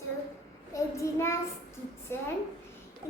To റെജിനാസ് kitchen.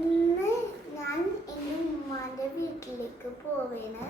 ഇന്ന് ഞാൻ എൻ്റെ ഉമ്മാൻ്റെ വീട്ടിലേക്ക് പോവുകയാണ്.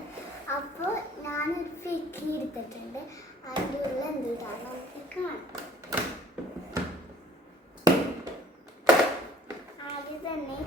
അപ്പോൾ ഞാനൊരു ഫിക്കി എടുത്തിട്ടുണ്ട്. അതിൻ്റെ ഉള്ളിൽ എന്താണ് നമുക്ക് കാണാം. ആദ്യം തന്നെ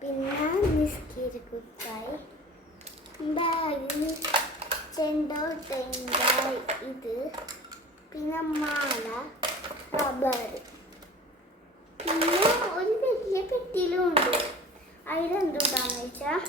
പിന്നെ നിസ്കീർ കുത്തായി ബാഗ് ചെണ്ടോട്ടായി ഇത് പിന്നെ മാല റബ്ബർ പിന്നെ ഒരു വലിയ പെട്ടിയിലുണ്ട്. അതിലെന്തുണ്ടാന്ന് വെച്ചാൽ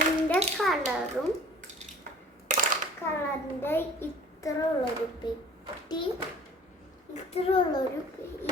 എൻ്റെ കളറിൻ്റെ ഇത്ര ഉള്ളൊരു പെട്ടി,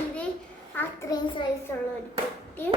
ഇത് അത്രയും സൈസുള്ളൊരു പെട്ടി,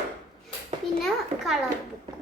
പിന്നെ കളർ ബുക്ക്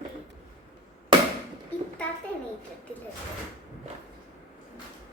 ഇത്താത്ത എണീറ്റത്തില്ല.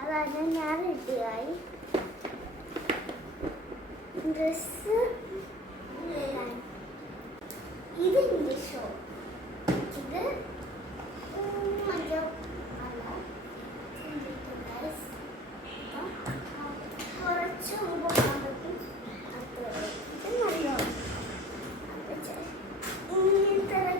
അതാണ് ഞാൻ റെഡിയായി. ഡ്രസ്സ്